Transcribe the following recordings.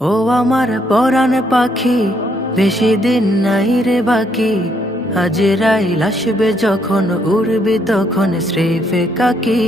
ও আমার পরাণ পাখি, বেশি দিন নাই রে বাকি। আজরাইল আসবে যখন, উড়বি তখন স্রেফে কাকি।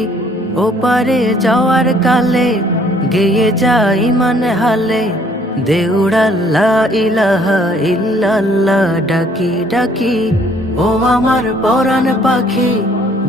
ও পারে যাওয়ার কালে গেয়ে যাই ইমান হালে, দেউড়াল্লা ইলাহা ইল্লাল্লাহ ডাকি ডাকি। ও আমার পরাণ পাখি,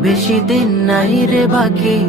বেশি দিন নাই রে বাকি।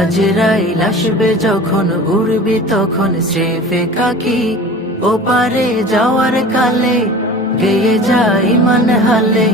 আজরাইল আসবে যখন, উড়বি তখন স্রেফে কাকি। ও পারে যাওয়ার কালে গেয়ে যাই ইমান হালে,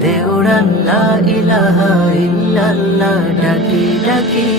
দেউড়াল্লা ইলাহা ইল্লাল্লাহ ডাকি ডাকি।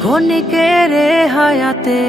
ক্ষণিকের হায়াতে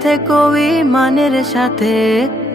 থেকো ইমানের সাথে,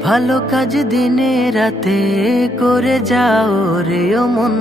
ভালো কাজ দিনে রাতে করে যাও রে ও মন।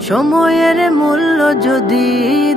সময়ের মূল্য যদি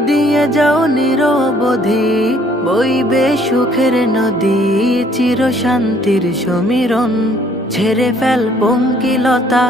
দিয়ে যাও নিরবধি, বইবে সুখের নদী চির শান্তির সমীরণ। ছেড়ে ফেল পঙ্কিলতা,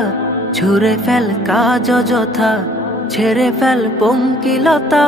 ছুঁড়ে ফেল কাজ অযথা। ছেড়ে ফেল পঙ্কিলতা,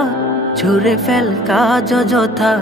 ছুঁড়ে ফেল কাজ অযথা।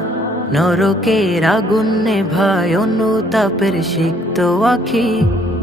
নরকের আগুন নেভায় অনুতাপের সিক্ত আখি।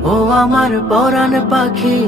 ও আমার পরাণ পাখি,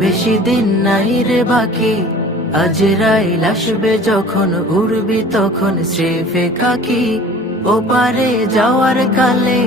বেশি দিন নাই রে বাকি। আজরাইল আসবে যখন, উড়বি তখন স্রেফে কাকি। ও পারে যাওয়ার কালে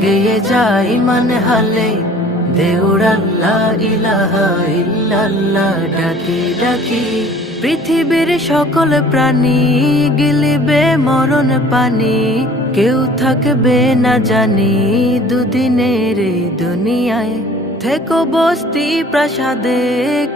গেয়ে যাই ইমান হালে, দেউড়াল্লা ইলাহা ইল্লাল্লাহ ডাকি ডাকি। পৃথিবীর সকল প্রাণী গিলিবে মরণ পানি, কেউ থাকবে না জানি দুদিনের এই দুনিয়ায়। থেকো বস্তি প্রাসাদে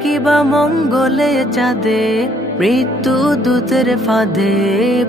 কিবা মঙ্গলে চাঁদে, মৃত্যু দূতের ফাঁদে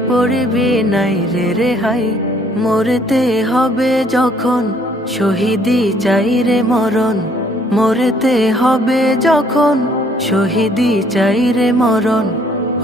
পড়বি নাই রে রেহাই। মরতে হবে যখন, শহীদি চাই রে মরণ। মরতে হবে যখন, শহীদি চাই রে মরণ।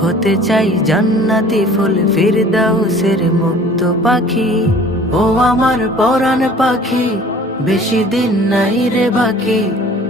হতে চাই জান্নাতি ফুল ফিরদাউসের মুক্ত পাখি। ও আমার পরাণ পাখি, বেশি দিন নাই রে বাকি।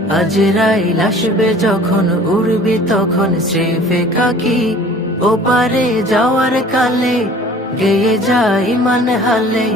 আজরাইল আসবে যখন, উড়বি তখন স্রেফে কাকি। ও পারে যাওয়ার কালে গেয়ে যাই ইমান হালে,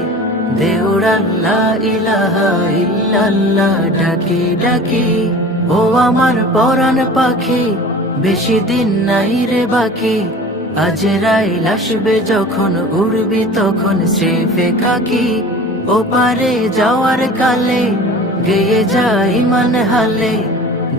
দেউড়াল্লা ইলাহা ইল্লাল্লাহ ডাকি ডাকি। ও আমার পরাণ পাখি, বেশি দিন নাই রে বাকি। আজরাইল আসবে যখন, উড়বি তখন স্রেফে কাকি। ও পারে যাওয়ার কালে গেয়ে যাই ইমান হালে,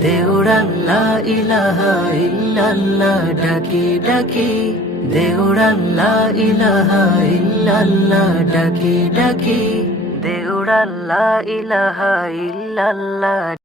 দেউড়াল্লা ইলাহা ইল্লাল্লাহ ডাকি ডাকি। দেউড়াল্লা ইলাহা ইল্লাল্লাহ ডাকি ডাকি। দেউড়াল্লা ইলাহা ইল্লাল্লাহ।